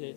যাতে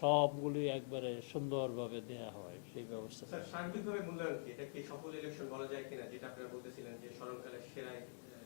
সবগুলি একবারে সুন্দরভাবে দেয়া হয় সেই ব্যবস্থা। সার্বিকভাবে মূল্যায়ন কি এটা কি সফল ইলেকশন বলা যায় কিনা, যেটা আপনারা বলতেছিলেন যে স্মরণকালের সেরা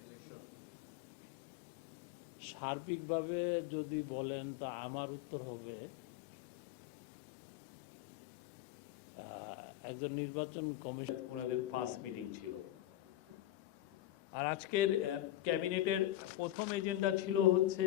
ইলেকশন? সার্বিকভাবে যদি বলেন তা আমার উত্তর হবে একজন নির্বাচন কমিশন ওনাদের ফার্স্ট মিটিং ছিল। আর আজকের ক্যাবিনেটের প্রথম এজেন্ডা ছিল হচ্ছে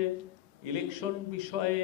ইলেকশন বিষয়ে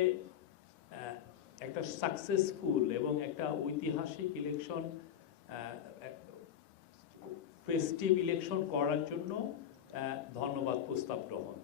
একটা সাকসেসফুল এবং একটা ঐতিহাসিক ইলেকশন, ফেস্টিভ ইলেকশন করার জন্য ধন্যবাদ প্রস্তাব গ্রহণ।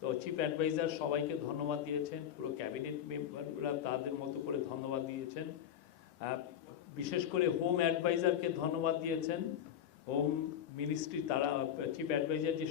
তো চিফ অ্যাডভাইজার সবাইকে ধন্যবাদ দিয়েছেন, পুরো ক্যাবিনেট মেম্বাররা তাদের মতো করে ধন্যবাদ দিয়েছেন, বিশেষ করে হোম অ্যাডভাইজারকে ধন্যবাদ দিয়েছেন। হোম মিনিস্ট্রি তারা চিফ অ্যাডভাইজার যে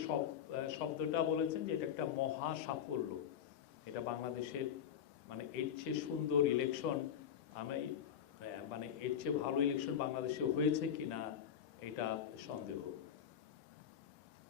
শব্দটা বলেছেন যে এটা একটা মহা সাফল্য, এটা বাংলাদেশের মানে এর চেয়ে সুন্দর ইলেকশন আমি মানে এর চেয়ে ভালো ইলেকশন বাংলাদেশে হয়েছে কিনা এটা সন্দেহ।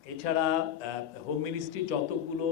এছাড়া হোম মিনিস্ট্রি যতগুলো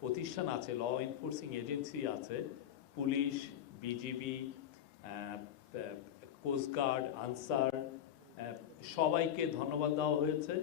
প্রতিষ্ঠান আছে, ল এনফোর্সিং এজেন্সি আছে, পুলিশ, বিজিবি, কোস্টগার্ড, আনসার, সবাইকে ধন্যবাদ দেওয়া হয়েছে।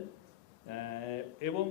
এবং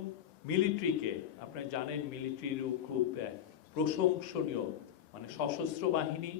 মিলিটারিকে আপনারা জানেন মিলিটারিরও খুব প্রশংসনীয়, মানে সশস্ত্র বাহিনী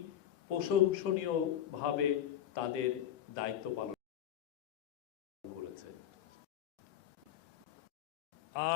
প্রশংসনীয়ভাবে তাদের দায়িত্ব পালন করেছে।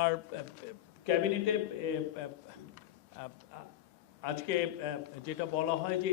আর ক্যাবিনেটে আজকে যেটা বলা হয় যে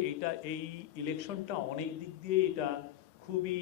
এই ইলেকশনটা অনেক দিক দিয়ে এটা খুবই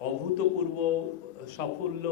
অভূতপূর্ব সাফল্য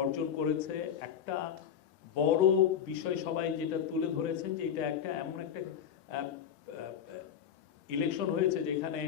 অর্জন করেছে। একটা বড় বিষয় সবাই যেটা তুলে ধরেছেন যে এটা একটা এমন একটা ইলেকশন হয়েছে যেখানে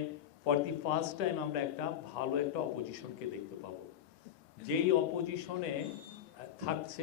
ফর দি ফার্স্ট টাইম আমরা একটা ভালো একটা অপোজিশনকে দেখতে পাবো, যেই অপোজিশনে থাকছে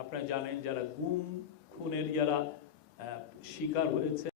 আপনারা জানেন যারা গুম খুনের যারা শিকার হয়েছে,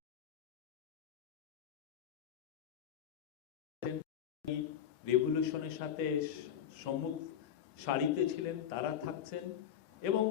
রেভলিউশনের সাথে সম্মুখ সারিতে ছিলেন, তারা থাকছেন এবং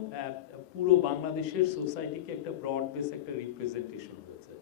পুরো বাংলাদেশের সোসাইটিকে একটা ব্রড বেস একটা রিপ্রেজেন্টেশন হয়েছে।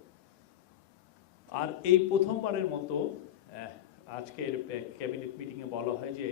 আর এই প্রথমবারের মতো আজকের ক্যাবিনেট মিটিংয়ে বলা হয় যে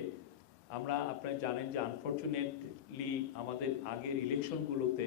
আমরা আপনারা জানেন যে আনফর্চুনেটলি আমাদের আগের ইলেকশনগুলোতে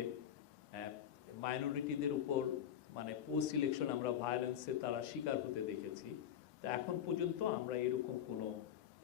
মাইনরিটিদের উপর মানে পোস্ট ইলেকশন আমরা ভায়োলেন্সে তারা শিকার হতে দেখেছি। তা এখন পর্যন্ত আমরা এরকম কোনো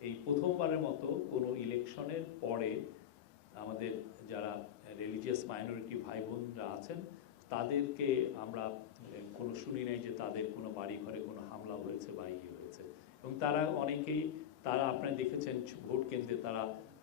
এই প্রথমবারের মতো কোনো ইলেকশনের পরে আমাদের যারা রিলিজিয়াস মাইনরিটি ভাই বোনরা আছেন তাদেরকে আমরা কোনো শুনি নাই যে তাদের কোনো বাড়ি ঘরে কোনো হামলা হয়েছে বা ইয়ে হয়েছে। এবং তারা অনেকেই তারা আপনারা দেখেছেন ভোট কেন্দ্রে তারা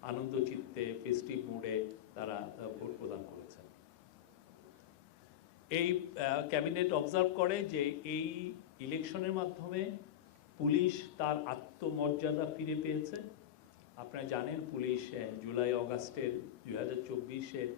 আনন্দ চিত্তে ফেস্টিভ মুডে তারা ভোট প্রদান করেছেন। এই ক্যাবিনেট অবজার্ভ করে যে এই ইলেকশনের মাধ্যমে পুলিশ তার আত্মমর্যাদা ফিরে পেয়েছে। আপনারা জানেন পুলিশ জুলাই অগাস্টের 2024-এর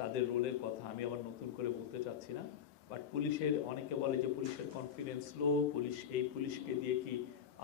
তাদের রোলের কথা আমি আবার নতুন করে বলতে চাচ্ছি না, বাট পুলিশের অনেকে বলে যে পুলিশের কনফিডেন্স লো, পুলিশকে দিয়ে কি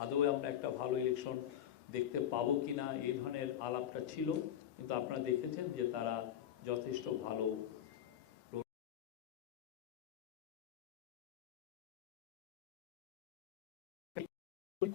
আদৌ আমরা একটা ভালো ইলেকশন দেখতে পাবো কি না এই ধরনের আলাপটা ছিল। কিন্তু আপনারা দেখেছেন যে তারা যথেষ্ট ভালো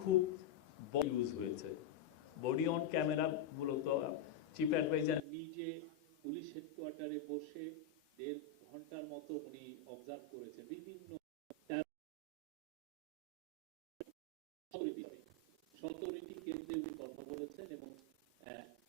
খুব ইউজ হয়েছে। বডি অন ক্যামেরা মূলত চিফ অ্যাডভাইজার নিজে পুলিশ হেডকোয়ার্টারে বসে 1.5 ঘন্টার মতো উনি অবজার্ভ করেছেন বিভিন্ন সতর্কী কেন্দ্রে উনি কথা বলেছেন। এবং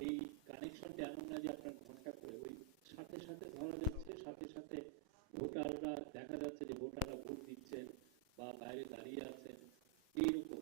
এই কানেকশনটা এমন না যে আপনার ঘন্টা করে ওই সাথে সাথে ধরা যাচ্ছে, সাথে সাথে ভোটাররা দেখা যাচ্ছে যে ভোটাররা ভোট দিচ্ছেন বা বাইরে দাঁড়িয়ে আছেন এইরকম।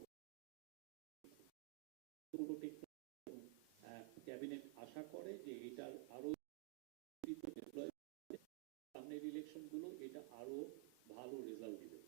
ক্যাবিনেট আশা করে যে এটার আরো সামনের ইলেকশনগুলো এটা আরো ভালো রেজাল্ট দিবে।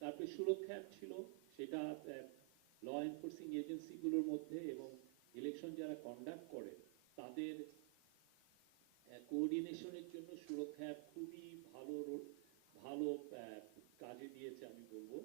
তারপরে সুরক্ষা ছিল, সেটা ল এনফোর্সিং এজেন্সিগুলোর মধ্যে এবং ইলেকশন যারা কন্ডাক্ট করে তাদের কোঅর্ডিনেশনের জন্য সুরক্ষা খুবই ভালো কাজে দিয়েছে আমি বলবো।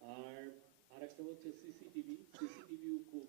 আর একটা হচ্ছে সিসিটিভিও খুব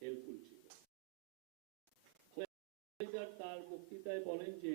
হেল্পফুল ছিল। তার বক্তৃতায় বলেন যে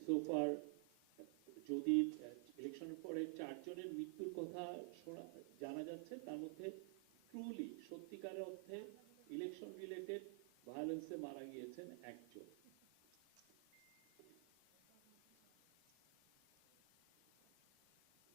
সোফার যদি ইলেকশনের পরে 4 জনের মৃত্যুর কথা জানা যাচ্ছে, তার মধ্যে ট্রুলি সত্যিকারের অর্থে ইলেকশন রিলেটেড ভায়োলেন্সে মারা গিয়েছেন 1 জন।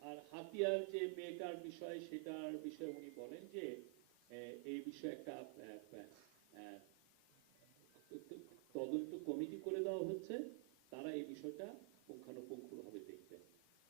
আর হাতিয়ার যে মেয়েটার বিষয়, সেটার বিষয়ে উনি বলেন যে এই বিষয়ে একটা তদন্ত কমিটি করে দেওয়া হচ্ছে, তারা এই বিষয়টা পুঙ্খানুপুঙ্খভাবে দেখবেন,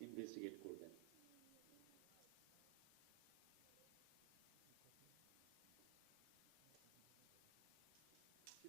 ইনভেস্টিগেট করবেন।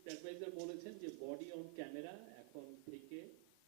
অ্যাডভাইজার বলেছেন যে বডি অন ক্যামেরা এখন থেকে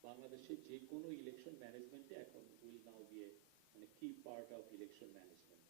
বাংলাদেশের যে কোনো ইলেকশন ম্যানেজমেন্টে এখন উইল নাও বি এ মানে কি পার্ট অফ ইলেকশন ম্যানেজমেন্ট।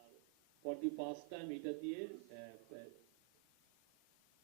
আর ফর দি ফার্স্ট টাইম এটা দিয়ে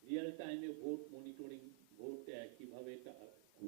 রিয়েল টাইমে ভোট মনিটরিং, ভোট কিভাবে এটা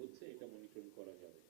হচ্ছে এটা মনিটরিং করা যাবে।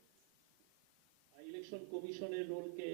ইলেকশন কমিশনের রোলকে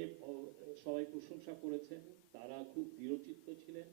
সবাই প্রশংসা করেছেন, তারা খুব দৃঢ়চিত্ত ছিলেন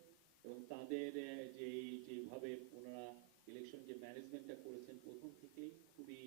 এবং তাদের যেভাবে ওনারা ইলেকশন যে ম্যানেজমেন্টটা করেছেন প্রথম থেকেই খুবই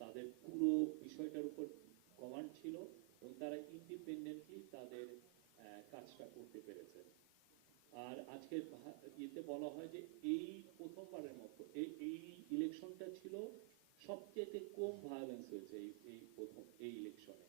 তাদের পুরো বিষয়টার উপর কমান্ড ছিল এবং তারা ইন্ডিপেন্ডেন্টলি তাদের কাজটা করতে পেরেছেন। আর আজকে ইয়েতে বলা হয় যে এই প্রথমবারের মতো এই ইলেকশনটা ছিল সবচেয়ে কম ভায়োলেন্স হয়েছে এই প্রথম এই ইলেকশনে।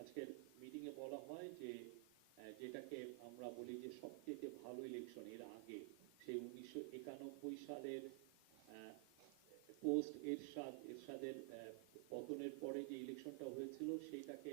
আজকের মিটিং এ বলা হয় যে যেটাকে আমরা বলি যে সবচেয়ে ভালো ইলেকশন এর আগে সেই 1991 সালের পোস্ট এরশাদের পতনের পরে যে ইলেকশনটা হয়েছিল সেইটাকে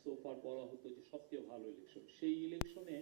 সোফার বলা হতো যে সবচেয়ে ভালো ইলেকশন। সেই ইলেকশনে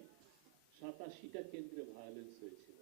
87টা কেন্দ্রে ভায়োলেন্স হয়েছিল।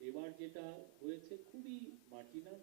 এবার যেটা হয়েছে খুবই মার্জিনাল।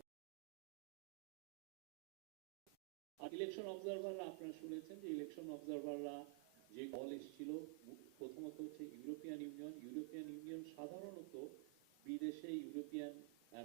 ইলেকশন অবজারভাররা আপনারা শুনেছেন যে ইলেকশন অবজারভাররা যে দল এসেছিল প্রথমত হচ্ছে ইউরোপিয়ান ইউনিয়ন সাধারণত বিদেশে ইউরোপিয়ান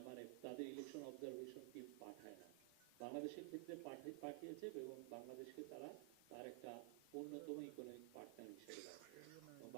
মানে তাদের ইলেকশন অবজারভেশন টিম পাঠায় না, বাংলাদেশের ক্ষেত্রে পাঠিয়েছে এবং বাংলাদেশকে তারা তার একটা অন্যতম ইকোনমিক পার্টনার হিসেবে রাখে।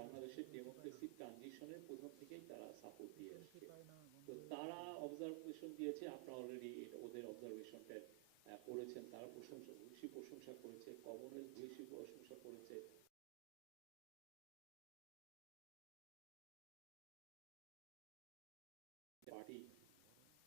বাংলাদেশের ডেমোক্রেসি ট্রানজিশনের প্রথম থেকেই তারা সাপোর্ট দিয়ে আসছে। তো তারা অবজারভেশন দিয়েছে, আপনারা অলরেডি ওদের অবজারভেশনটা করেছেন, তারা ভূয়সী প্রশংসা করেছে, কমনওয়েলথ ভূয়সী প্রশংসা করেছে।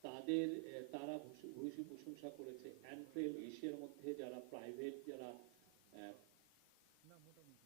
পার্টি তারা ভূয়সী প্রশংসা করেছে। অ্যানফ্রেল এশিয়ার মধ্যে যারা প্রাইভেট যারা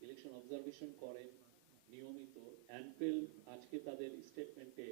ইলেকশন অবজারভেশন করেন নিয়মিত, অ্যানফ্রেল আজকে তাদের স্টেটমেন্টে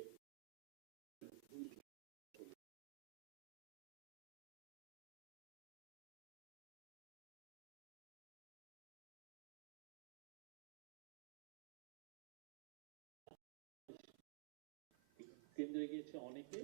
কেন্দ্রে গিয়েছে অনেকে,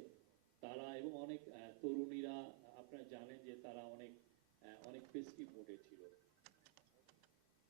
তারা এবং অনেক তরুণীরা আপনারা জানেন যে তারা অনেক ফেস্টিভ মোডে ছিল।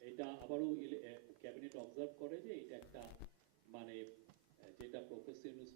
এটা আবারও ক্যাবিনেট অবজার্ভ করে যে এটা একটা মানে যেটা প্রফেসর ইউনূস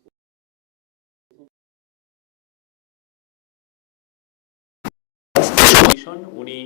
উনি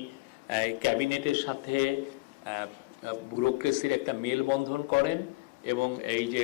ক্যাবিনেটের সাথে ব্যুরোক্রেসির একটা মেলবন্ধন করেন এবং এই যে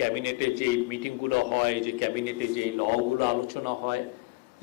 ক্যাবিনেটে যে মিটিংগুলো হয়, যে ক্যাবিনেটে যে লগুলো আলোচনা হয়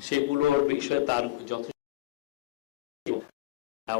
সেগুলোর বিষয়ে তার যথেষ্ট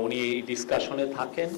উনি এই ডিসকাশনে থাকেন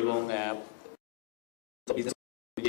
এবং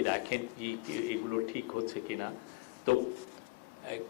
দেখেন এগুলো ঠিক হচ্ছে কিনা। তো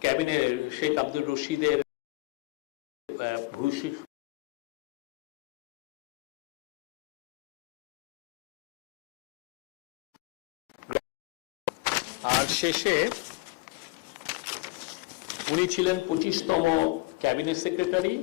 ক্যাবিনেট শেখ আব্দুর রশিদের ভূয়সী আর শেষে উনি ছিলেন 25তম ক্যাবিনেট সেক্রেটারি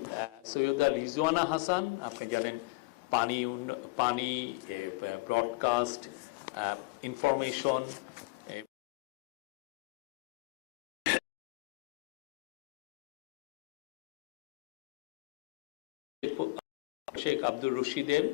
সৈয়দা রিজওয়ানা হাসান। আপনি জানেন পানি ব্রডকাস্ট ইনফরমেশন শেখ আব্দুর রশিদের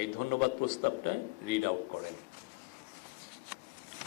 এই ধন্যবাদ প্রস্তাবটা রিড আউট করেন।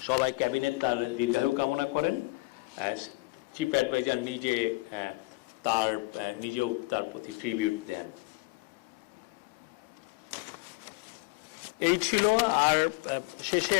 সবাই ক্যাবিনেট তার দীর্ঘায়ু কামনা করেন। চিফ অ্যাডভাইজার নিজেও তার প্রতি ট্রিবিউট দেন। এই ছিল। আর শেষে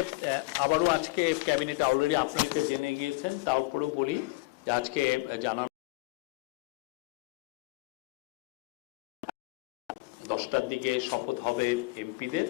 আবারও আজকে ক্যাবিনেট অলরেডি আপনাদেরকে জেনে গিয়েছেন, তারপরেও বলি যে আজকে জানানো 10টার দিকে শপথ হবে এমপিদের,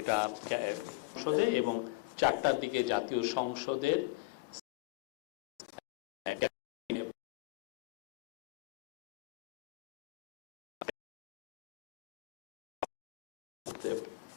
এটা সংসদে, এবং 4টার দিকে জাতীয় সংসদের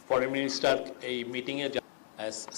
ফরেন মিনিস্টার এই মিটিংয়ে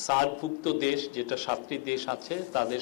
সার্কভুক্ত দেশ যেটা 7টি দেশ আছে তাদের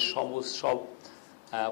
সব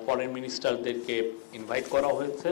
ফরেন মিনিস্টারদেরকে ইনভাইট করা হয়েছে,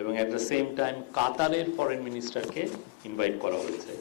এবং অ্যাট দ্য সেম টাইম কাতারের ফরেন মিনিস্টারকে ইনভাইট করা হয়েছে।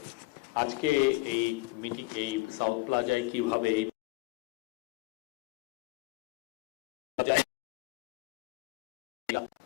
আজকে এই মিটিং এই সাউথ প্লাজায় কিভাবে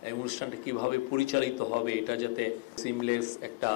এই অনুষ্ঠানটা কিভাবে পরিচালিত হবে, এটা যাতে সিমলেস একটা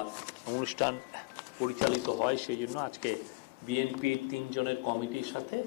অনুষ্ঠান পরিচালিত হয়, সেই জন্য আজকে বিএনপির 3 জনের কমিটির সাথে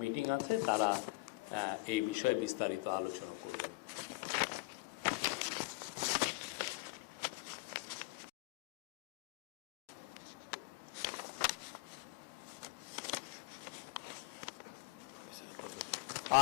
মিটিং আছে, তারা এই বিষয়ে বিস্তারিত আলোচনা করবেন।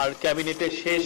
আর ক্যাবিনেটের শেষ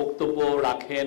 বক্তব্য রাখেন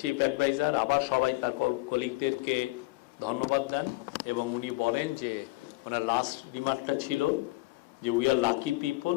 চিফ অ্যাডভাইজার, আবার সবাই তার কলিগদেরকে ধন্যবাদ দেন, এবং উনি বলেন যে ওনার লাস্ট রিমার্কটা ছিল যে we are lucky people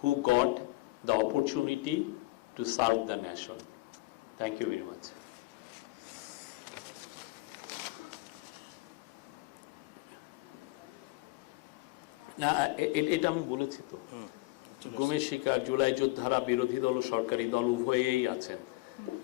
who got the opportunity to serve the nation. Thank you very much. না, এটা আমি বলেছি তো, গুমের শিকার, জুলাই যোদ্ধারা, বিরোধী দল ও সরকারি দল উভয়েই আছেন।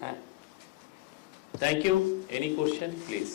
হ্যাঁ, thank you. Any question please.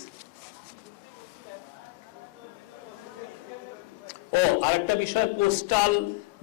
ও আরেকটা বিষয়, পোস্টাল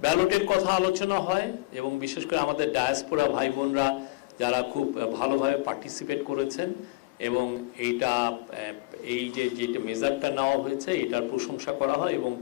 ব্যালটের কথা আলোচনা হয়, এবং বিশেষ করে আমাদের ডায়াসপোরা ভাই বোনরা যারা খুব ভালোভাবে পার্টিসিপেট করেছেন, এবং এইটা এই যে যেটা মেজারটা নেওয়া হয়েছে এটার প্রশংসা করা হয়, এবং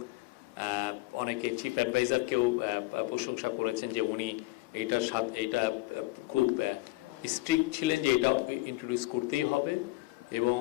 অনেকে চিফ অ্যাডভাইজারকেও প্রশংসা করেছেন যে উনি এইটার সাথে এটা খুব স্ট্রিক্ট ছিলেন যে এটা ইন্ট্রোডিউস করতেই হবে, এবং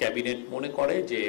ক্যাবিনেট মনে করে যে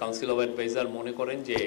কাউন্সিল অফ অ্যাডভাইজার মনে করেন যে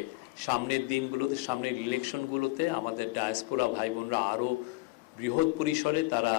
সামনের দিনগুলোতে, সামনের ইলেকশনগুলোতে আমাদের ডায়াসপোরা ভাই বোনরা আরও বৃহৎ পরিসরে তারা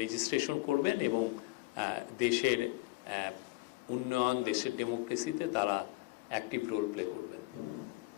রেজিস্ট্রেশন করবেন, এবং দেশের উন্নয়ন, দেশের ডেমোক্রেসিতে তারা অ্যাক্টিভ রোল প্লে করবেন।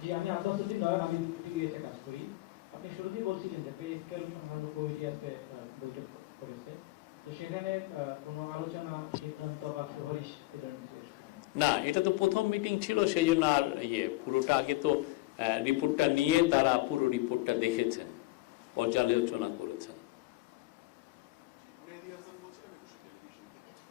জি, আমি আব্বাসউদ্দিন নয়ন, আমি টিভিএতে কাজ করি। আপনি শুরুতেই বলছিলেন যে পে স্কেল সংক্রান্ত কমিটি আজকে বৈঠক করেছে, তো সেখানে কোনো আলোচনা, সিদ্ধান্ত বা সুপারিশ এ ধরনের কিছু? না, এটা তো প্রথম মিটিং ছিল, সেই জন্য আর পুরোটা আগে তো রিপোর্টটা নিয়ে তারা পুরো রিপোর্টটা দেখেছেন, পর্যালোচনা করেছেন।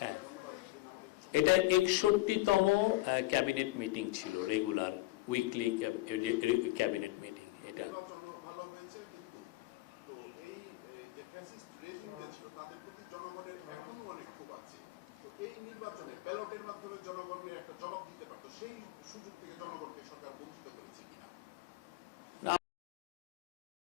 হ্যাঁ, এটা 61তম ক্যাবিনেট মিটিং ছিল, রেগুলার উইকলি ক্যাবিনেট মিটিং। এটা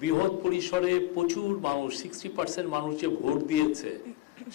বৃহৎ পরিসরে প্রচুর মানুষ, 60% মানুষ যে ভোট দিয়েছে,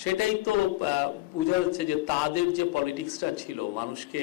সেটাই তো বোঝা যাচ্ছে যে তাদের যে পলিটিক্সটা ছিল, মানুষকে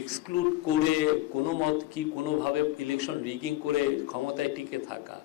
এক্সক্লুড করে কোনো মত কি কোনোভাবে ইলেকশন রিগিং করে ক্ষমতায় টিকে থাকা,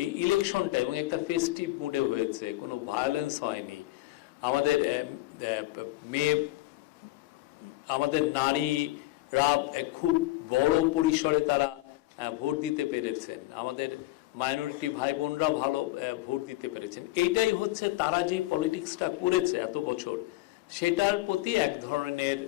এই ইলেকশনটা এবং একটা ফেস্টিভ মুডে হয়েছে, কোনো ভায়োলেন্স হয়নি। আমাদের আমাদের নারীরা খুব বড় পরিসরে তারা ভোট দিতে পেরেছেন, আমাদের মাইনরিটি ভাই বোনরা ভালো ভোট দিতে পেরেছেন। এইটাই হচ্ছে তারা যে পলিটিক্সটা করেছে এত বছর, সেটার প্রতি এক ধরনের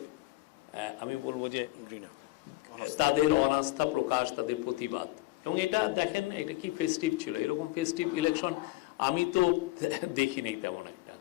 আমি বলবো যে তাদের অনাস্থা প্রকাশ, তাদের প্রতিবাদ। এবং এটা দেখেন, এটা কি ফেস্টিভ ছিল, এরকম ফেস্টিভ ইলেকশন আমি তো দেখিনি তেমন একটা।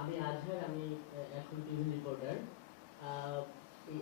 আমি আজহার, আমি এখন টিভি রিপোর্টার।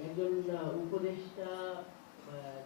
একজন উপদেষ্টা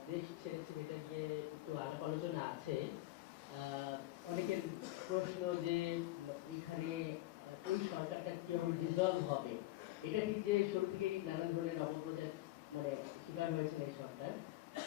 দেশ ছেড়েছেন, এটা নিয়ে একটু আলাপ আলোচনা আছে। অনেকের প্রশ্ন যে এখানে এই সরকারটা কিভাবে ডিসলভ হবে, এটা ঠিক যে শুরু থেকেই নানান ধরনের অপপ্রচার শিকার হয়েছেন এই সরকার,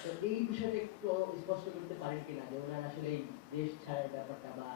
তো এই বিষয়টা একটু স্পষ্ট করতে পারেন কিনা যে ওনার আসলে এই দেশ ছাড়ার ব্যাপারটা বা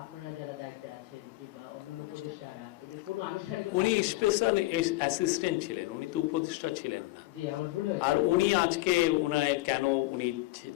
আপনারা যারা দায়িত্বে আছেন কিংবা অন্যান্য উপদেষ্টারা এদের কোনো আনুষ্ঠানিক উনি স্পেশাল অ্যাসিস্ট্যান্ট ছিলেন, উনি তো উপদেষ্টা ছিলেন না। জি আমার ভুল হয়েছে। আর উনি আজকে উনার কেন উনি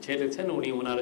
ছেড়েছেন, উনি ওনার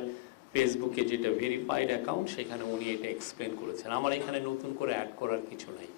ফেসবুকে যেটা ভেরিফাইড অ্যাকাউন্ট সেখানে উনি এটা এক্সপ্লেন করেছেন। আমার এখানে নতুন করে অ্যাড করার কিছু নাই।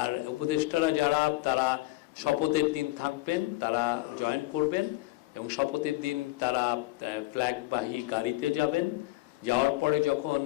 আর উপদেষ্টারা যারা তারা শপথের দিন থাকবেন, তারা জয়েন করবেন এবং শপথের দিন তারা ফ্ল্যাগবাহী গাড়িতে যাবেন। যাওয়ার পরে যখন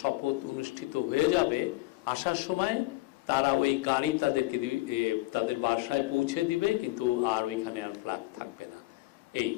শপথ অনুষ্ঠিত হয়ে যাবে, আসার সময় তারা ওই গাড়ি তাদেরকে তাদের বাসায় পৌঁছে দিবে, কিন্তু আর ওইখানে আর ফ্ল্যাগ থাকবে না। এই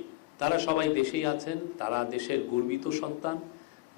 তারা সবাই দেশেই আছেন, তারা দেশের গর্বিত সন্তান,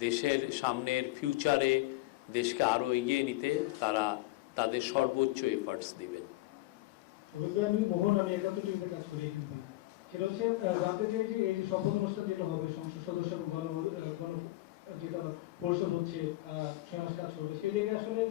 দেশের সামনের ফিউচারে দেশকে আরো এগিয়ে নিতে তারা তাদের সর্বোচ্চ এফার্টস দিবেন। আমি মোহন, আমি 71 টিভিতে কাজ করি কিন্তু সেটা হচ্ছে জানতে চাই যে এই যে শপথ অনুষ্ঠান যেটা হবে সংসদ সদস্য গণ যেটা পরিষদ হচ্ছে 6 মাস কাজ করবে, সেই জায়গায় আসলে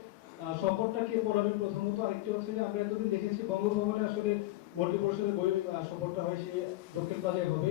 শপথটা কে পড়াবেন প্রথমত। আরেকটি হচ্ছে যে আমরা এতদিন দেখেছি বঙ্গভবনে আসলে মন্ত্রী পরিষদের বই শপথটা হয় সে দক্ষিণ প্লাজায় হবে,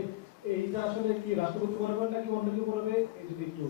এইটা আসলে কি রাষ্ট্রপতি পড়াবেন নাকি অন্য কেউ পড়াবে, এই যদি একটু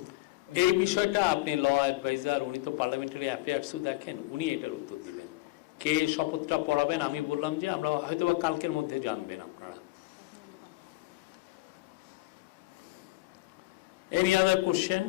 এই বিষয়টা আপনি ল অ্যাডভাইজার, উনি তো পার্লামেন্টারি অ্যাফেয়ার্সও দেখেন, উনি এটার উত্তর দিবেন। কে শপথটা পড়াবেন আমি বললাম যে আমরা হয়তো বা কালকের মধ্যে জানবেন আপনারা। Any other question?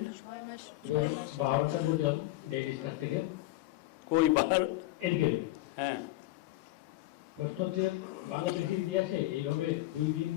12টা বুঝলাম ডেইলি স্টার থেকে কই বার? এদিকে হ্যাঁ, প্রশ্ন হচ্ছে বাংলাদেশের ইতিহাসে এইভাবে 2 দিন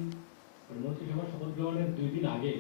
মন্ত্রিসভা শপথ গ্রহণের 2 দিন আগে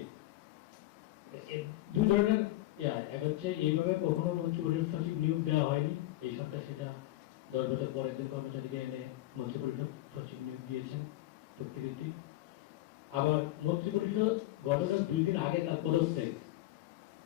দুই ধরনের এক হচ্ছে এইভাবে কখনো মন্ত্রী পরিষদ সচিব নিয়োগ দেওয়া হয়নি, এই সপ্তাহে সেটা 10 বছর পরে একজন কর্মচারীকে এনে মন্ত্রী পরিষদ সচিব নিয়োগ দিয়েছেন চুক্তিভিত্তিক। আবার মন্ত্রী পরিষদ গঠনের 2 দিন আগে তার পদত্যাগ,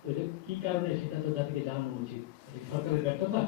এটা কি কারণে সেটা তো জাতিকে জানানো উচিত। সরকারের ব্যর্থতা,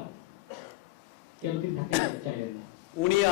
কেন তিনি থাকতে চাইলেন না?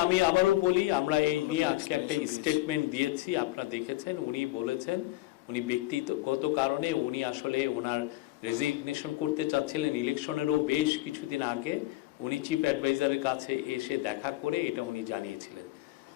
আমি আবারও বলি, আমরা এই নিয়ে আজকে একটা স্টেটমেন্ট দিয়েছি, আপনারা দেখেছেন। উনি বলেছেন উনি ব্যক্তিগত কারণে উনি আসলে ওনার রেজিগনেশন করতে চাচ্ছিলেন ইলেকশনেরও বেশ কিছুদিন আগে। উনি চিফ অ্যাডভাইজারের কাছে এসে দেখা করে এটা উনি জানিয়েছিলেন।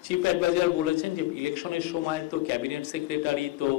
চিফ অ্যাডভাইজার বলেছেন যে ইলেকশনের সময় তো ক্যাবিনেট সেক্রেটারি তো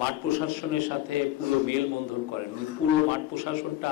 মাঠ প্রশাসনের সাথে পুরো মেলবন্ধন করেন, পুরো মাঠ প্রশাসনটা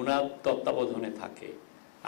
ওনার তত্ত্বাবধানে থাকে।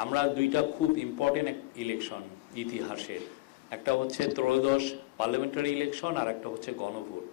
আমরা 2টা খুব ইম্পর্টেন্ট ইলেকশন ইতিহাসের, একটা হচ্ছে ত্রয়োদশ পার্লামেন্টারি ইলেকশন আর একটা হচ্ছে গণভোট।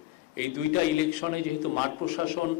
এই 2টা ইলেকশনে যেহেতু মাঠ প্রশাসন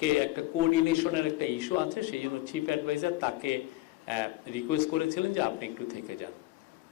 কে একটা কোঅর্ডিনেশনের একটা ইস্যু আছে, সেই জন্য চিফ অ্যাডভাইজার তাকে রিকোয়েস্ট করেছিলেন যে আপনি একটু থেকে যান।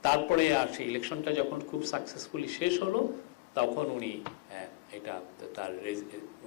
তারপরে আর সেই ইলেকশনটা যখন খুব সাকসেসফুলি শেষ হলো, তখন উনি এটা তার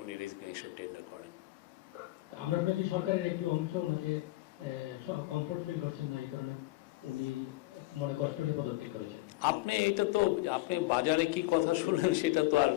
উনি রেজিগনেশন টেন্ডার করেন। আমরা নাকি সরকারের একটি অংশ ওনাকে কমফোর্ট ফিল করছেন না, এই কারণে উনি মনে কষ্ট নিয়ে পদত্যাগ করেছেন। আপনি এটা তো আপনি বাজারে কি কথা শুনলেন সেটা তো আর,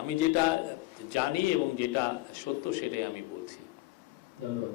আমি যেটা জানি এবং যেটা সত্য সেটাই আমি বলছি। ধন্যবাদ।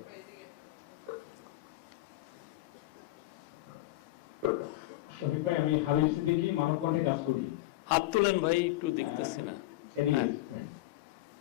শফিক ভাই, আমি হাবিব সিদ্দিকী, মানবকণ্ঠে কাজ করি। হাত তোলেন ভাই, একটু দেখতেছি না। এদিকে।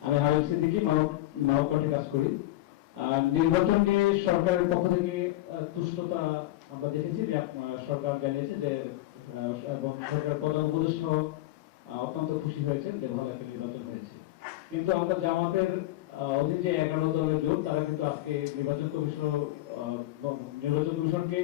আমি হাবিব সিদ্দিকী, মানবকণ্ঠে কাজ করি। নির্বাচন নিয়ে সরকারের পক্ষ থেকে তুষ্টতা আমরা দেখেছি যে সরকার জানিয়েছে যে এবং সরকারের প্রধান উপদেষ্টা অত্যন্ত খুশি হয়েছেন যে ভালো একটা নির্বাচন হয়েছে। কিন্তু আমরা জামাতের অধীন যে 11 দলের জোট, তারা কিন্তু আজকে নির্বাচন কমিশনকে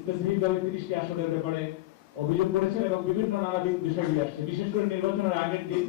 স্পেসিফিকভাবে 30টি আসনের ব্যাপারে অভিযোগ করেছেন এবং বিভিন্ন নানাবিধ বিষয়গুলি আসছে। বিশেষ করে নির্বাচনের আগের দিন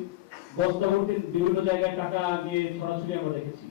বস্তাভর্তি বিভিন্ন জায়গায় টাকা দিয়ে ছড়াছড়ি আমরা দেখেছি।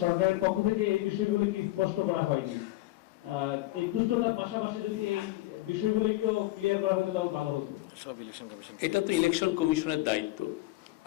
সরকারের পক্ষ থেকে এই বিষয়গুলি কি স্পষ্ট করা হয়নি? এই দুষ্টতার পাশাপাশি যদি এই বিষয়গুলিকেও ক্লিয়ার করা হতো তাহলে ভালো হতো। এটা তো ইলেকশন কমিশনের দায়িত্ব।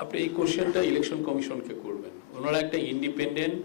আপনি এই কোশ্চেনটা ইলেকশন কমিশনকে করবেন। ওনারা একটা ইন্ডিপেন্ডেন্ট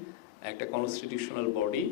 একটা কনস্টিটিউশনাল বডি।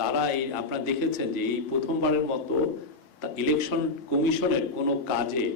তারা এই আপনারা দেখেছেন যে এই প্রথমবারের মতো ইলেকশন কমিশনের কোনো কাজে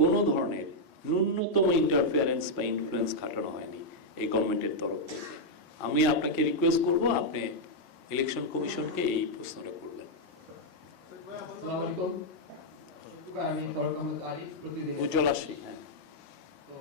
কোনো ধরনের ন্যূনতম ইন্টারফিয়ারেন্স বা ইনফ্লুয়েন্স খাটানো হয়নি এই গভর্নমেন্টের তরফ থেকে। আমি আপনাকে রিকোয়েস্ট করব আপনি ইলেকশন কমিশনকে এই প্রশ্নটা করবেন। আসসালামু আলাইকুম, আমি ফারুক আহমেদ আরিফ, প্রতিদিন উজ্জ্বল আসি। হ্যাঁ, তো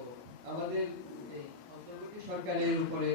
আমাদের এই অন্তর্বর্তী সরকারের উপরে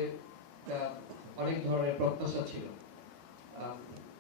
অনেক ধরনের প্রত্যাশা ছিল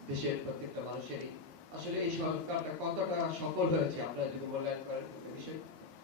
দেশের প্রত্যেকটা মানুষেরই। আসলে এই সরকারটা কতটা সফল হয়েছে আপনারা যদি মূল্যায়ন করেন একটা বিষয়।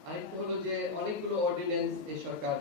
আরেকটা হলো যে অনেকগুলো অর্ডিন্যান্স এই সরকার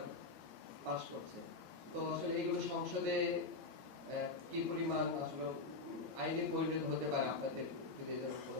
পাস করছে, তো আসলে এইগুলো সংসদে কি পরিমাণ আসলে আইনে পরিণত হতে পারে আপনাদের যদি এরকম কোনো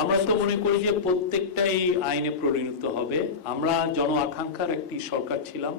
আমরা তো মনে করি যে প্রত্যেকটাই আইনে পরিণত হবে। আমরা জন আকাঙ্ক্ষার একটি সরকার ছিলাম,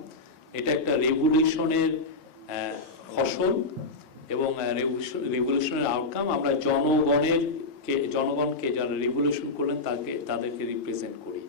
এটা একটা রেভলিউশনের ফসল এবং রেভলিউশনের আউটকাম। আমরা জনগণকে যারা রেভলিউশন করলেন তাদেরকে রিপ্রেজেন্ট করি।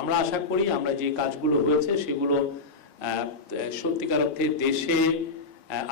আমরা আশা করি আমরা যে কাজগুলো হয়েছে সেগুলো সত্যিকার অর্থে দেশে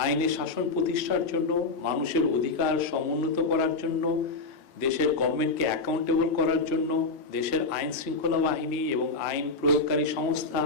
আইনের শাসন প্রতিষ্ঠার জন্য, মানুষের অধিকার সমুন্নত করার জন্য, দেশের গভর্নমেন্টকে অ্যাকাউন্টেবল করার জন্য, দেশের আইন শৃঙ্খলা বাহিনী এবং আইন প্রয়োগকারী সংস্থা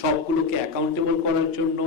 সবগুলোকে অ্যাকাউন্টেবল করার জন্য,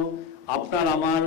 আপনার আমার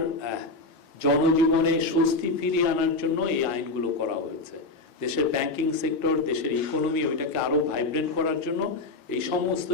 জনজীবনে স্বস্তি ফিরিয়ে আনার জন্য এই আইনগুলো করা হয়েছে। দেশের ব্যাংকিং সেক্টর, দেশের ইকোনমি ওইটাকে আরো ভাইব্রেন্ট করার জন্য এই সমস্ত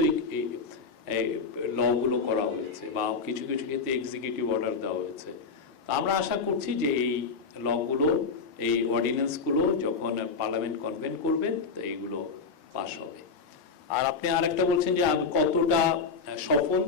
লগুলো করা হয়েছে, বা কিছু কিছু ক্ষেত্রে এক্সিকিউটিভ অর্ডার দেওয়া হয়েছে। আমরা আশা করছি যে এই লগুলো, এই অর্ডিন্যান্সগুলো যখন পার্লামেন্ট কনভেন করবে তো এইগুলো পাস হবে। আর আপনি আরেকটা বলছেন যে কতটা সফল,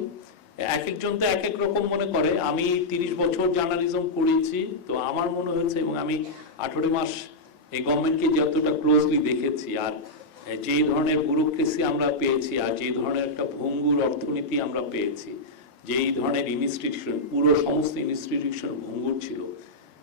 এক একজন তো এক এক রকম মনে করে। আমি 30 বছর জার্নালিজম করেছি, তো আমার মনে হয়েছে, এবং আমি 18 মাস এই গভর্নমেন্টকে যতটা ক্লোজলি দেখেছি, আর যেই ধরনের ব্যুরোক্রেসি আমরা পেয়েছি, আর যেই ধরনের একটা ভঙ্গুর অর্থনীতি আমরা পেয়েছি, যেই ধরনের ইনস্টিটিউশন, পুরো সমস্ত ইনস্টিটিউশন ভঙ্গুর ছিল,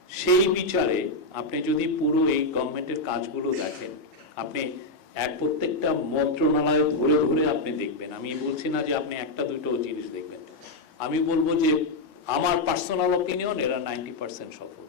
সেই বিচারে আপনি যদি পুরো এই গভর্নমেন্টের কাজগুলো দেখেন, আপনি প্রত্যেকটা মন্ত্রণালয় ধরে ধরে আপনি দেখবেন। আমি বলছি না যে আপনি একটা দুটো জিনিস দেখবেন, আমি বলবো যে আমার পার্সোনাল অপিনিয়ন এরা 90% সফল।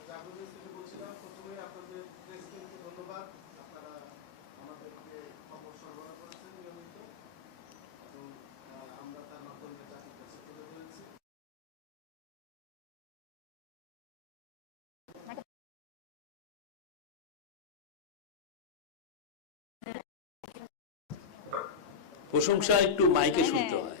প্রশংসা একটু মাইকে শুনতে হয়।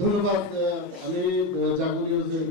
ধন্যবাদ। আমি জাগো নিউজের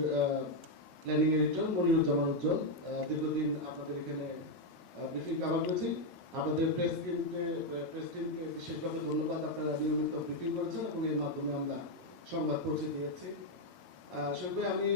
প্ল্যানিং এডিটর মনিরুজ্জামান উজ্জ্বল। দীর্ঘদিন আপনাদের এখানে ব্রিফিং কভার করেছি। আপনাদের প্রেস টিমকে বিশেষভাবে ধন্যবাদ, আপনারা নিয়মিত ব্রিফিং করেছেন এবং এর মাধ্যমে আমরা সংবাদ পৌঁছে দিয়েছি। শরীফ, আমি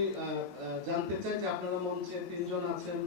জানতে চাই যে আপনারা মঞ্চে 3 জন আছেন,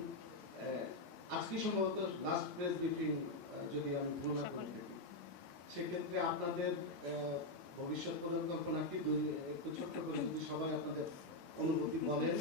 আজকে সম্ভবত লাস্ট প্রেস ব্রিফিং যদি আমি ভুল না করি, সেক্ষেত্রে আপনাদের ভবিষ্যৎ পরিকল্পনা কি? একটু ছোট্ট করে যদি সবাই আপনাদের অনুভূতি বলেন।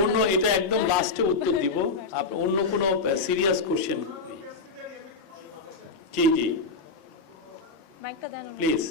অন্য এটা একদম লাস্টে উত্তর দিব, আপনি অন্য কোনো serious question. G G please.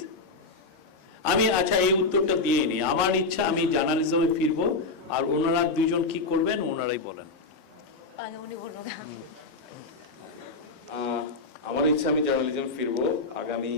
আমি আচ্ছা এই উত্তরটা দিয়ে নি। আমার ইচ্ছা আমি জার্নালিজমে ফিরবো, আর ওনারা 2 জন কি করবেন ওনারাই বলেন। আমার ইচ্ছা আমি জার্নালিজম ফিরবো। আগামী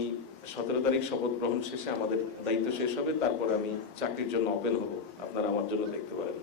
17 তারিখ শপথ গ্রহণ শেষে আমাদের দায়িত্ব শেষ হবে, তারপর আমি চাকরির জন্য ওপেন হব, আপনারা আমার জন্য দেখতে পারেন।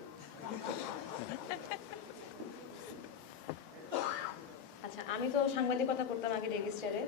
আচ্ছা, আমি তো সাংবাদিকতা করতাম আগে রেজিস্টারে,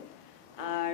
আর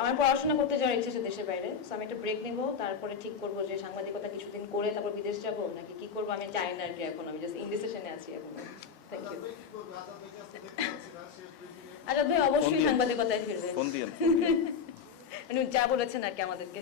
আমার পড়াশোনা করতে যাওয়ার ইচ্ছা আছে দেশের বাইরে। সো আমি একটা ব্রেক নেব, তারপরে ঠিক করব যে সাংবাদিকতা কিছুদিন করে তারপর বিদেশ যাব নাকি কি করব আমি জানি না আর কি। এখন আমি জাস্ট ইনডিসিশনে আছি এখন। Thank you. আজাদ ভাই অবশ্যই সাংবাদিকতায় ফিরবেন, ফোন দিয়েন, উনি যা বলেছেন আর কি আমাদেরকে।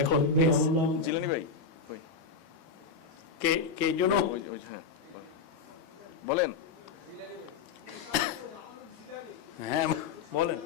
এখন জিলানি ভাই কে জন্য হ্যাঁ বলেন। হ্যাঁ বলেন,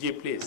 জি প্লিজ।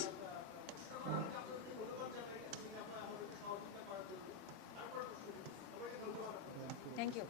Thank you.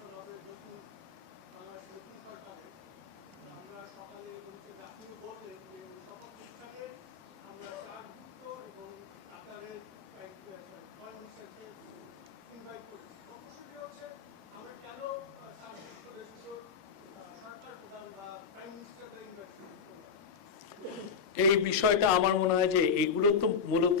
এই বিষয়টা আমার মনে হয় যে এগুলো তো মূলত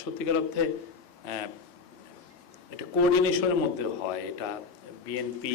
সত্যিকার অর্থে এটা কোঅর্ডিনেশনের মধ্যে হয়। এটা বিএনপি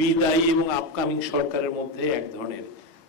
বিদায়ী এবং আপকামিং সরকারের মধ্যে এক ধরনের।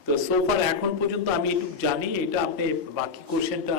তো সোফার এখন পর্যন্ত আমি একটু জানি, এটা আপনি বাকি কোশ্চেনটা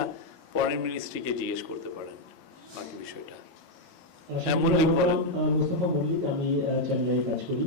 ফরেন মিনিস্ট্রিকে জিজ্ঞেস করতে পারেন বাকি বিষয়টা। মুস্তাফা মল্লিক, আমি চ্যানেলে কাজ করি।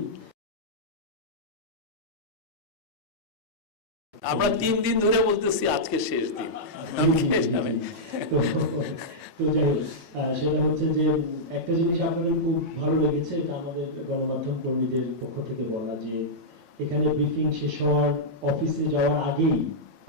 আমরা 3 দিন ধরে বলতেছি আজকে শেষ দিন। কে জানে? তো যাই হোক, সেটা হচ্ছে যে একটা জিনিস আপনাদের খুব ভালো লেগেছে, এটা আমাদের গণমাধ্যম কর্মীদের পক্ষ থেকে বলা, যে এখানে ব্রিফিং শেষ হওয়ার অফিসে যাওয়ার আগেই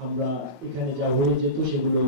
আমরা এখানে যা হয়ে যেত সেগুলো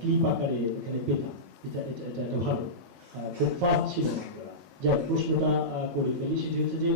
ক্লিপ আকারে এখানে পেতাম। এটা ভালো, খুব ফাস্ট ছিলেন আপনারা। যা প্রশ্নটা করে ফেলি, সেটি হচ্ছে যে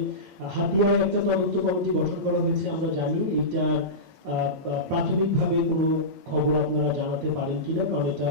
হাতিয়ায় একটা তদন্ত কমিটি গঠন করা হয়েছে, আমরা জানি। এইটার প্রাথমিকভাবে কোনো খবর আপনারা জানাতে পারেন কিনা, কারণ এটা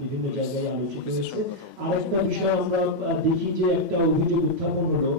বিভিন্ন জায়গায় আলোচিত হয়েছে। আরেকটা বিষয় আমরা দেখি যে একটা অভিযোগ উত্থাপন হলো,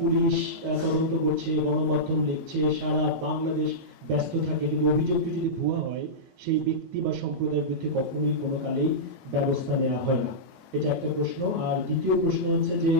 পুলিশ তদন্ত করছে, গণমাধ্যম লিখছে, সারা বাংলাদেশ ব্যস্ত থাকে, কিন্তু অভিযোগটি যদি ভুয়া হয় সেই ব্যক্তি বা সম্প্রদায়ের বিরুদ্ধে কখনোই কোনো কালেই ব্যবস্থা নেওয়া হয় না। এটা একটা প্রশ্ন। আর দ্বিতীয় প্রশ্ন হচ্ছে যে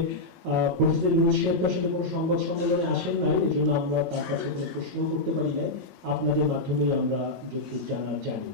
প্রফেসর ইউনূস সাহেব আসলে কোনো সংবাদ সম্মেলনে আসেন নাই, এই জন্য আমরা তার কাছে কোনো প্রশ্ন করতে পারি নাই, আপনাদের মাধ্যমেই আমরা যতটুকু জানি।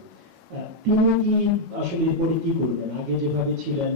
তিনি কি আসলে এরপরে কি করবেন? আগে যেভাবে ছিলেন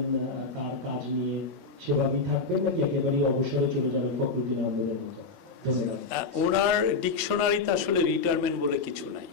তার কাজ নিয়ে সেভাবেই থাকবেন, নাকি একেবারেই অবসরে চলে যাবেন ফখরুদ্দিন আহমেদের মতো? ধন্যবাদ। ওনার ডিকশনারিতে আসলে রিটায়ারমেন্ট বলে কিছু নাই।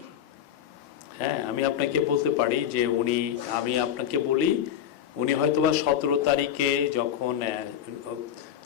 হ্যাঁ, আমি আপনাকে বলতে পারি যে আমি আপনাকে বলি, উনি হয়তোবা 17 তারিখে যখন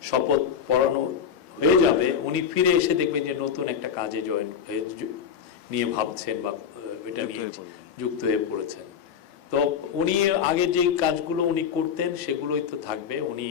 শপথ পড়ানো হয়ে যাবে, উনি ফিরে এসে দেখবেন যে নতুন একটা কাজে নিয়ে ভাবছেন বা এটা নিয়ে যুক্ত হয়ে পড়েছেন। তো উনি আগে যে কাজগুলো উনি করতেন সেগুলোই তো থাকবে। উনি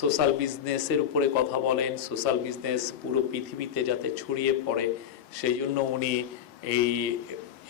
সোশ্যাল বিজনেসের উপরে কথা বলেন, সোশ্যাল বিজনেস পুরো পৃথিবীতে যাতে ছড়িয়ে পড়ে সেই জন্য উনি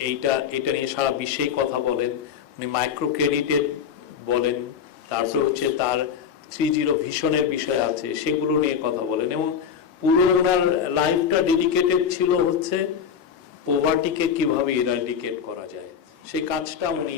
এইটা নিয়ে সারা বিশ্বেই কথা বলেন। উনি মাইক্রো ক্রেডিটের বলেন, তারপরে হচ্ছে তার 3.0 ভিশনের বিষয় আছে, সেগুলো নিয়ে কথা বলেন। এবং পুরো ওনার লাইফটা ডেডিকেটেড ছিল হচ্ছে পোভার্টিকে কিভাবে ইরাডিকেট করা যায়, সেই কাজটা উনি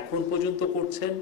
এখন পর্যন্ত করছেন,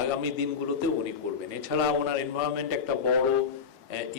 আগামী দিনগুলোতে উনি করবেন। এছাড়া ওনার এনভায়রনমেন্ট একটা বড়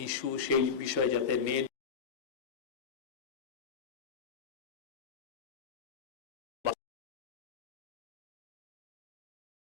ইস্যু, সেই বিষয়ে যাতে নেট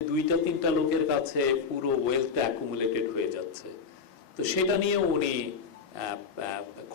দুইটা তিনটা লোকের কাছে পুরো ওয়েলথটা অ্যাকুমুলেটেড হয়ে যাচ্ছে, তো সেটা নিয়েও উনি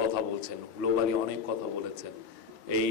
কথা বলছেন, গ্লোবালি অনেক কথা বলেছেন। এই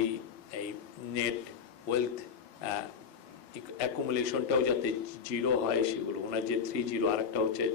নেট ওয়েলথ অ্যাকুমুলেশনটাও যাতে 0 হয়, সেগুলো ওনার যে 3.0, আর একটা হচ্ছে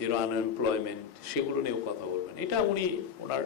0 আনএমপ্লয়মেন্ট, সেগুলো নিয়েও কথা বলবেন। এটা ওনার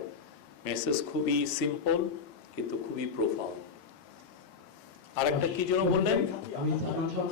মেসেজ খুবই সিম্পল কিন্তু খুবই প্রোফাউন্ড। আর একটা কি যেন বললেন,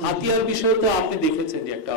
হাতিয়ার বিষয় তো আপনি দেখেছেন যে একটা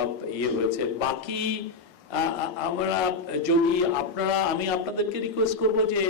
হয়েছে। বাকি আমি আপনাদেরকে রিকোয়েস্ট করব যে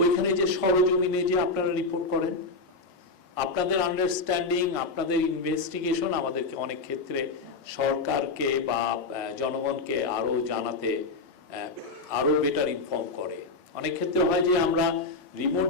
ওইখানে যে সরজমিনে যে আপনারা রিপোর্ট করেন, আপনাদের আন্ডারস্ট্যান্ডিং, আপনাদের ইনভেস্টিগেশন আমাদেরকে অনেক ক্ষেত্রে সরকারকে বা জনগণকে আরো জানাতে, আরো বেটার ইনফর্ম করে। অনেক ক্ষেত্রে হয় যে আমরা রিমোট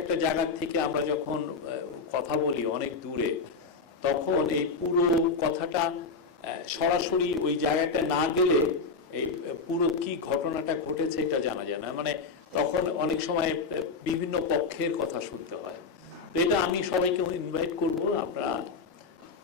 একটা জায়গা থেকে আমরা যখন কথা বলি অনেক দূরে, তখন এই পুরো কথাটা সরাসরি ওই জায়গাটা না গেলে এই পুরো কি ঘটনাটা ঘটেছে এটা জানা যায় না। মানে তখন অনেক সময় বিভিন্ন পক্ষের কথা শুনতে হয়। তো এটা আমি সবাইকে ইনভাইট করব, আপনারা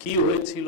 কি হয়েছিল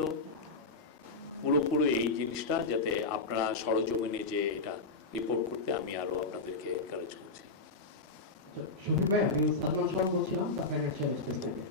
পুরোপুরি এই জিনিসটা যাতে আপনারা সরজমিনে যে এটা রিপোর্ট করতে আমি আরো আপনাদেরকে এনকারেজ করছি। শফিক ভাই, আমি সালমান শাহ বলছিলাম ফাইন্যান্সিয়াল স্টেট থেকে।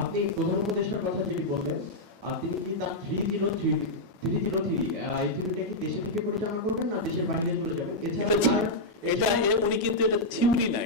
আপনি প্রধান উপদেষ্টার কথা যেটি বললেন, তিনি কি তার 303 এই থিওরিটা কি দেশে থেকে পরিচালনা করবেন না দেশের বাইরে চলে যাবেন? এছাড়া উনি কিন্তু এটা থিওরি না,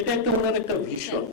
এটা একটা ওনার একটা ভিশন,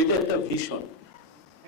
এটা একটা ভিশন।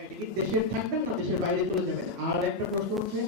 এটা কি দেশের থাকবেন না দেশের বাইরে চলে যাবেন? আর একটা প্রশ্ন হচ্ছে,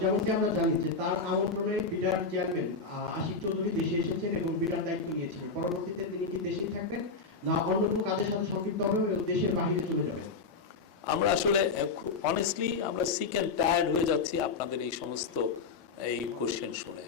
যেমনটি আমরা জানি যে তার আমন্ত্রণে বিডার চেয়ারম্যান আশিক চৌধুরী দেশে এসেছেন এবং বিডার দায়িত্ব নিয়েছিলেন, পরবর্তীতে তিনি কি দেশেই থাকবেন না অন্য কোনো কাজের সাথে সম্পৃক্ত হবেন এবং দেশের বাইরে চলে যাবেন? আমরা আসলে অনেস্টলি আমরা সিক অ্যান্ড টায়ার্ড হয়ে যাচ্ছি আপনাদের এই সমস্ত কোশ্চেন শুনে।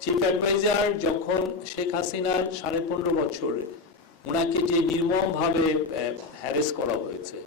চিফ অ্যাডভাইজার যখন শেখ হাসিনার 15.5 বছর ওনাকে যে নির্মমভাবে হ্যারেস করা হয়েছে,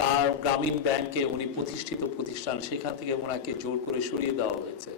তার গ্রামীণ ব্যাংকে উনি প্রতিষ্ঠিত প্রতিষ্ঠান, সেখান থেকে ওনাকে জোর করে সরিয়ে দেওয়া হয়েছে,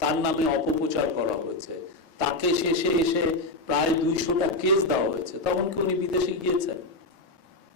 তার নামে অপপ্রচার করা হয়েছে, তাকে শেষে এসে প্রায় 200টা কেস দেওয়া হয়েছে, তখন কি উনি বিদেশে গিয়েছেন?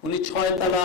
উনি 6 তলা,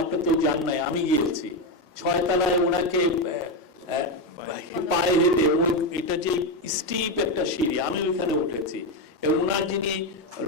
আপনি তো জান নাই, আমি গিয়েছি 6 তলায় ওনাকে পায়ে হেঁটে এটা যে স্টিপ একটা সিঁড়ি, আমি ওইখানে উঠেছি, এবং ওনার যিনি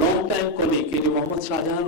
লং টাইম কলিগ এই মোহাম্মদ শাহজাহান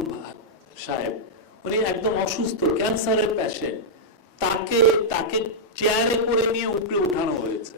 সাহেব, উনি একদম অসুস্থ ক্যান্সারের পেশেন্ট, তাকে চেয়ারে করে নিয়ে উপরে উঠানো হয়েছে।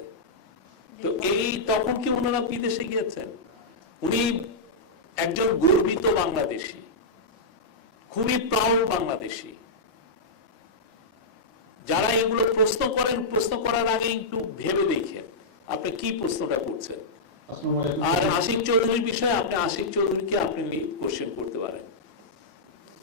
তো এই তখন কি ওনারা বিদেশে গিয়েছেন? উনি একজন গর্বিত বাংলাদেশী, খুবই প্রাউড বাংলাদেশী। যারা এগুলো প্রশ্ন করেন, প্রশ্ন করার আগে একটু ভেবে দেখেন আপনি কি প্রশ্নটা করছেন। আর আশিক চৌধুরীর বিষয়ে আপনি আশিক চৌধুরীকে আপনি কোশ্চেন করতে পারেন।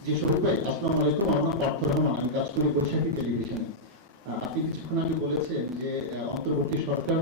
জি শরীফ ভাই, আসসালামু আলাইকুম। আমার নাম পার্থ রহমান, আমি কাজ করি বৈশাখী টেলিভিশনে। আপনি কিছুক্ষণ আগে বলেছেন যে অন্তর্বর্তী সরকার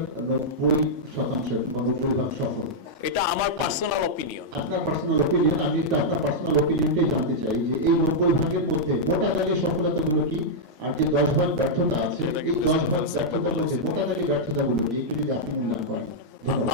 90% বা 90% সফল। এটা আমার পার্সোনাল অপিনিয়ন। আপনার পার্সোনাল অপিনিয়ন, আমি আপনার পার্সোনাল অপিনিয়নটাই জানতে চাই যে এই 90% মধ্যে মোটা দাগে সফলতাগুলো কি, আর যে 10% ব্যর্থতা আছে এই 10% ব্যর্থতার মধ্যে মোটা দাগে ব্যর্থতাগুলো কি, একটু যদি আপনি মূল্যায়ন করেন।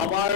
আমার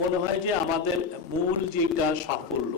মনে হয় যে আমাদের মূল যেটা সাফল্য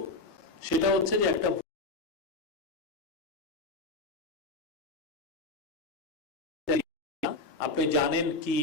সেটা হচ্ছে যে একটা আপনি জানেন কি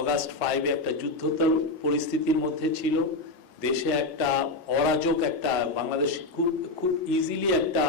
অগাস্ট 5 একটা যুদ্ধোত্তর পরিস্থিতির মধ্যে ছিল, দেশে একটা অরাজক, একটা বাংলাদেশ খুব ইজিলি একটা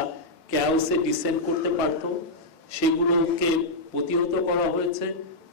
ক্যাওসে ডিসেন্ড করতে পারত, সেগুলোকে প্রতিহত করা হয়েছে।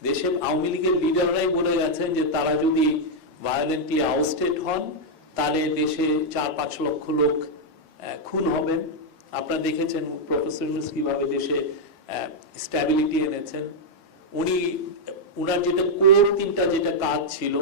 দেশে আওয়ামী লীগের লিডাররাই বলে গেছেন যে তারা যদি ভায়োলেন্টলি আউস্টেড হন তাহলে দেশে 4-5 লক্ষ লোক খুন হবেন। আপনারা দেখেছেন প্রফেসর ইউনূস কিভাবে দেশে স্ট্যাবিলিটি এনেছেন। উনার যেটা কোর 3টা যেটা কাজ ছিল,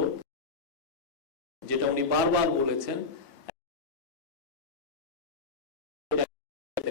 যেটা উনি বারবার বলেছেন,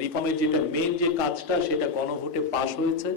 রিফর্মের যেটা মেইন যে কাজটা সেটা গণভোটে পাশ হয়েছে।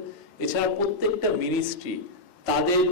এছাড়া প্রত্যেকটা মিনিস্ট্রি তাদের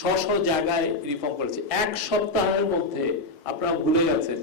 স্ব জায়গায় রিফর্ম করেছে। 1 সপ্তাহের মধ্যে, আপনারা ভুলে গেছেন,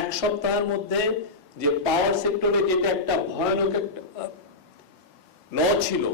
1 সপ্তাহের মধ্যে যে পাওয়ার সেক্টরে যেটা একটা ভয়ানক একটা ল ছিল,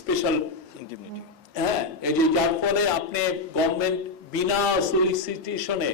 স্পেশাল ইন্ডিমনিটি, হ্যাঁ, এই যে যার ফলে আপনি গভর্নমেন্ট বিনা সলিসিটেশনে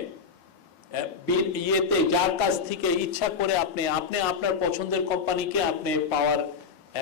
ইয়েতে যার কাছ থেকে ইচ্ছা করে আপনি আপনার পছন্দের কোম্পানিকে আপনি পাওয়ার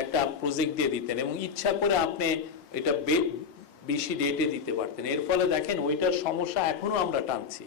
একটা প্রজেক্ট দিয়ে দিতেন এবং ইচ্ছা করে আপনি এটা বেশি রেটে দিতে পারতেন। এর ফলে দেখেন ওইটার সমস্যা এখনো আমরা টানছি।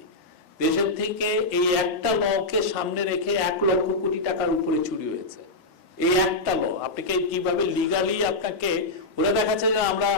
দেশের থেকে এই একটা লকে সামনে রেখে 1 লক্ষ কোটি টাকার উপরে চুরি হয়েছে। এই একটা ল আপনাকে কিভাবে লিগালি আপনাকে, ওরা দেখাচ্ছে যে আমরা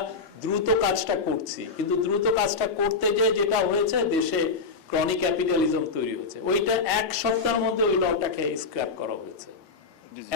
দ্রুত কাজটা করছি, কিন্তু দ্রুত কাজটা করতে যে যেটা হয়েছে দেশে ক্রনিক ক্যাপিটালিজম তৈরি হয়েছে। ওইটা 1 সপ্তাহের মধ্যে ওই লটাকে স্ক্র্যাপ করা হয়েছে।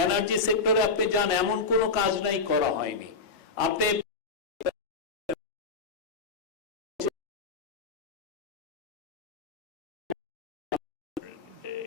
এনার্জি সেক্টরে আপনি যান, এমন কোনো কাজ নাই করা হয়নি। আপনি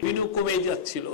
রেভিনিউ কমে যাচ্ছিল,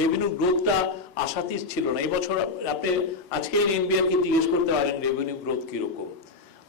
রেভিনিউ গ্রোথটা আশাতীত ছিল না। এই বছর আপনি আজকে এনবিআর কে জিজ্ঞেস করতে পারেন রেভিনিউ গ্রোথ কিরকম।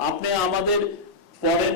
আপনি আমাদের ফরেন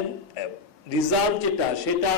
রিজার্ভ যেটা, সেটা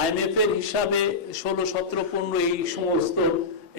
আইএমএফ এর হিসাবে 16, 17, 15 এই সমস্ত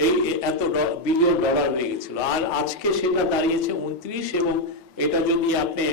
এই এত বিলিয়ন ডলার হয়ে গেছিল, আর আজকে সেটা দাঁড়িয়েছে 29, এবং এটা যদি আপনি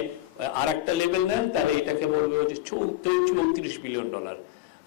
আর একটা লেভেল নেন তাহলে এটাকে বলবে যে 34 বিলিয়ন ডলার।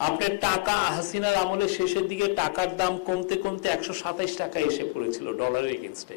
আপনার টাকা হাসিনার আমলে শেষের দিকে টাকার দাম কমতে কমতে 127 টাকা এসে পড়েছিল ডলারের এগেইনস্টে।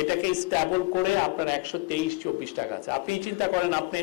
এটাকে স্ট্যাবল করে আপনার 123-24 টাকা আছে। আপনি চিন্তা করেন, আপনি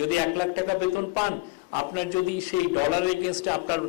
যদি 1 লাখ টাকা বেতন পান, আপনার যদি সেই ডলারের এগেইনস্টে আপনার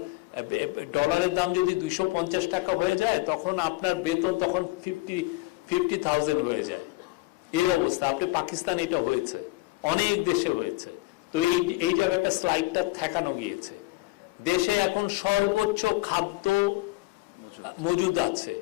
ডলারের দাম যদি 250 টাকা হয়ে যায়, তখন আপনার বেতন তখন 50,000 হয়ে যায়। এই অবস্থা আপনি পাকিস্তান এটা হয়েছে, অনেক দেশে হয়েছে। তো এই জায়গাটা স্লাইডটা ঠেকানো গিয়েছে। দেশে এখন সর্বোচ্চ খাদ্য মজুদ আছে।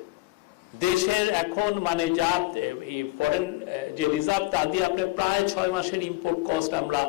দেশের এখন মানে যা ফরেন যে রিজার্ভ, তা দিয়ে আপনি প্রায় 6 মাসের ইম্পোর্ট কস্ট আমরা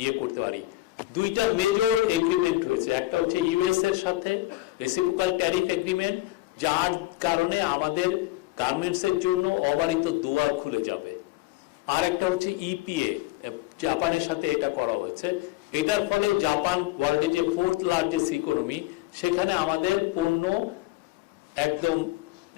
ইয়ে করতে পারি। 2টা মেজর এগ্রিমেন্ট হয়েছে, একটা হচ্ছে ইউএস এর সাথে রেসিপ্রোকাল ট্যারিফ এগ্রিমেন্ট, যার কারণে আমাদের গার্মেন্টস এর জন্য অবারিত দুয়ার খুলে যাবে। আর একটা হচ্ছে ইপিএ, জাপানের সাথে এটা করা হয়েছে। এটার ফলে জাপান ওয়ার্ল্ডে যে 4th লার্জেস্ট ইকোনমি, সেখানে আমাদের পণ্য একদম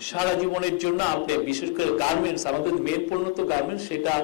সারা জীবনের জন্য আপনি বিশেষ করে গার্মেন্টস, আমাদের মেন পণ্য তো গার্মেন্টস, সেটা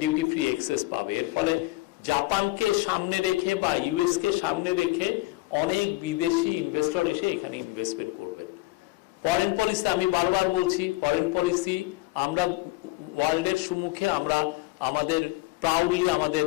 ডিউটি ফ্রি এক্সেস পাবে। এর ফলে জাপানকে সামনে রেখে বা ইউএস কে সামনে রেখে অনেক বিদেশি ইনভেস্টর এসে এখানে ইনভেস্টমেন্ট করবেন। ফরেন পলিসি, আমি বারবার বলছি, ফরেন পলিসি আমরা ওয়ার্ল্ডের সম্মুখে আমরা আমাদের প্রাউডলি আমাদের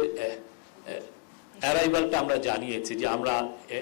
অ্যারাইভালটা আমরা জানিয়েছি যে আমরা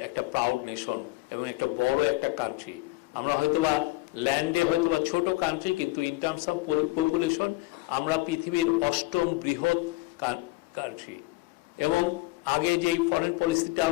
একটা প্রাউড নেশন এবং একটা বড় একটা কান্ট্রি। আমরা হয়তোবা ল্যান্ডে হয়তোবা ছোট কান্ট্রি, কিন্তু ইন টার্মস অফ পপুলেশন আমরা পৃথিবীর 8ম বৃহৎ কান্ট্রি। এবং আগে যেই ফরেন পলিসিটা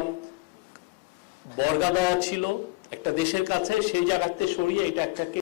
বর্গা দেওয়া ছিল একটা দেশের কাছে, সেই জায়গাতে সরিয়ে এটা একটাকে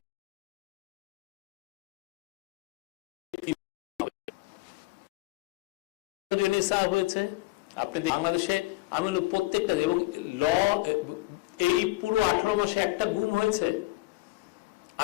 হয়েছে। আপনি বাংলাদেশে আমি প্রত্যেকটা, এবং ল এই পুরো 18 মাসে একটা গুম হয়েছে।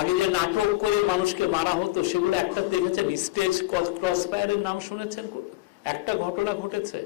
আগে যে নাটক করে মানুষকে মারা হতো সেগুলো একটা দেখেছেন? স্টেজ ক্রস ফায়ারের নাম শুনেছেন? একটা ঘটনা ঘটেছে।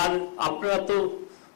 আর আপনারা তো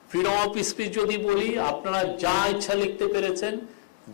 ফ্রিডম অফ স্পিচ যদি বলি, আপনারা যা ইচ্ছা লিখতে পেরেছেন,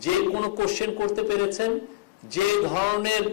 যে কোনো কোশ্চেন করতে পেরেছেন, যে ধরনের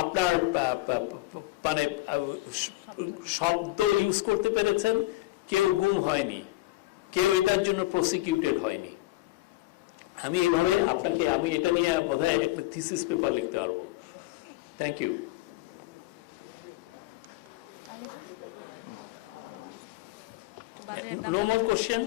আপনার মানে শব্দ ইউজ করতে পেরেছেন, কেউ গুম হয়নি, কেউ এটার জন্য প্রসিকিউটেড হয়নি। আমি এইভাবে আপনাকে, আমি এটা নিয়ে বোধহয় একটা থিসিস পেপার লিখতে পারবো। Thank you. No more question?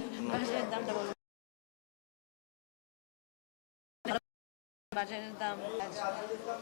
বাজারের দাম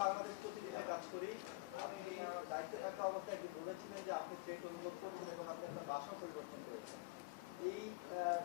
বাংলাদেশ প্রতিদিনে কাজ করি। আমি দায়িত্বে থাকা অবস্থায় একদিন বলেছিলেন যে আপনি থ্রেট অনুভব করছেন এবং আপনি আপনার বাসা পরিবর্তন করেছেন। এই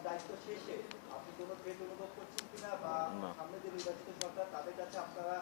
দায়িত্ব শেষে আপনি কোনো থ্রেট অনুভব করছেন কিনা, বা সামনে যে নির্বাচিত সরকার তাদের কাছে আপনারা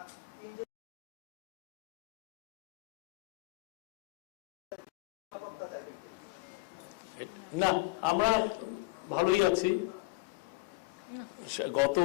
না, আমরা ভালোই আছি। গত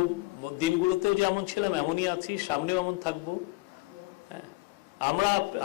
দিনগুলোতেও যেমন ছিলাম এমনই আছি, সামনেও এমন থাকবো। হ্যাঁ,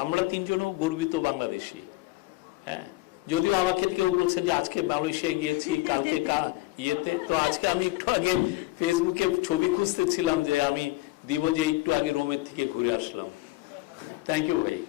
আমরা তিনজনও গর্বিত বাংলাদেশী। হ্যাঁ, যদিও আমাকে কেউ বলছেন যে আজকে মালয়েশিয়া গিয়েছি, কালকে ইয়েতে, তো আজকে আমি একটু আগে ফেসবুকে ছবি খুঁজতেছিলাম যে আমি দিব যে একটু আগে রোমের থেকে ঘুরে আসলাম। থ্যাংক ইউ ভাই।